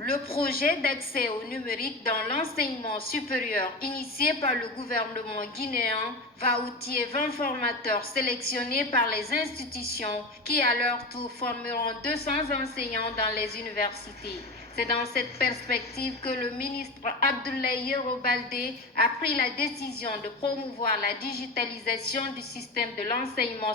Le projet d'accès au numérique dans l'enseignement supérieur initié par le gouvernement guinéen va outiller 20 formateurs sélectionnés par les institutions qui à leur tour formeront 200 enseignants dans les universités. C'est dans cette perspective que le ministre Abdoulaye Yero Baldé a pris la décision de promouvoir la digitalisation du système de l'enseignement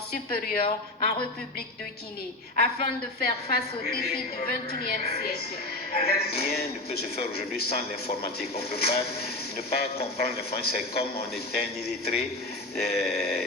supérieur en République de Guinée afin de faire face aux défis du XXIe siècle. Rien ne peut se faire aujourd'hui sans l'informatique. On ne peut pas ne pas comprendre l'informatique, c'est comme on était un illettré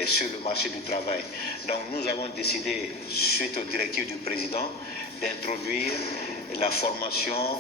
sur le marché du travail. Donc nous avons décidé, suite aux directives du président, d'introduire la formation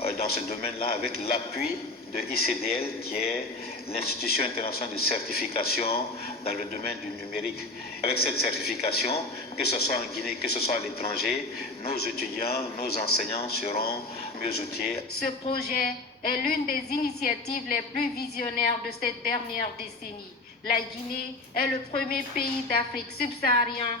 dans ce domaine-là avec l'appui de ICDL, qui est l'Institution internationale de certification dans le domaine du numérique. Avec cette certification, que ce soit en Guinée, que ce soit à l'étranger, nos étudiants, nos enseignants seront mieux outillés. Ce projet est l'une des initiatives les plus visionnaires de cette dernière décennie. La Guinée est le premier pays d'Afrique subsaharienne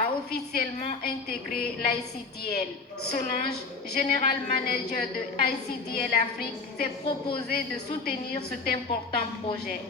à officiellement intégrer l'ICDL. Solange, General Manager de ICDL Afrique, s'est proposé de soutenir cet important projet.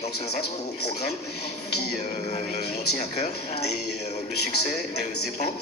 Donc c'est un vaste programme qui nous tient à cœur et le succès dépend de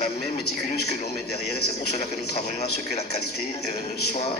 la main méticuleuse que l'on met derrière, et c'est pour cela que nous travaillons à ce que la qualité soit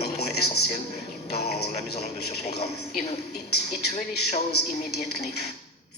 un point essentiel dans la mise en œuvre de ce programme.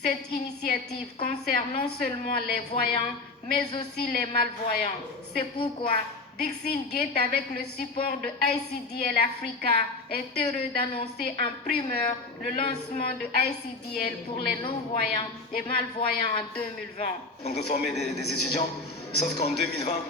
Cette initiative concerne non seulement les voyants, mais aussi les malvoyants. C'est pourquoi Dixine Gate, avec le support de ICDL Africa, est heureux d'annoncer en primeur le lancement de ICDL pour les non-voyants et malvoyants en 2020. Donc de former des étudiants, sauf qu'en 2020,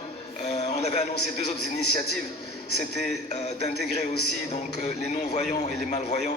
on avait annoncé deux autres initiatives. C'était d'intégrer aussi donc, les non-voyants et les malvoyants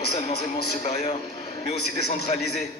au sein de l'enseignement supérieur, mais aussi décentraliser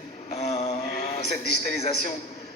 cette digitalisation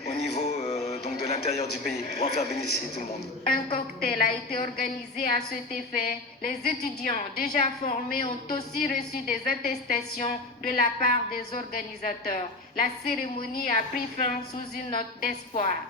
au niveau donc de l'intérieur du pays pour en faire bénéficier tout le monde. Un cocktail a été organisé à cet effet. Les étudiants déjà formés ont aussi reçu des attestations de la part des organisateurs. La cérémonie a pris fin sous une note d'espoir.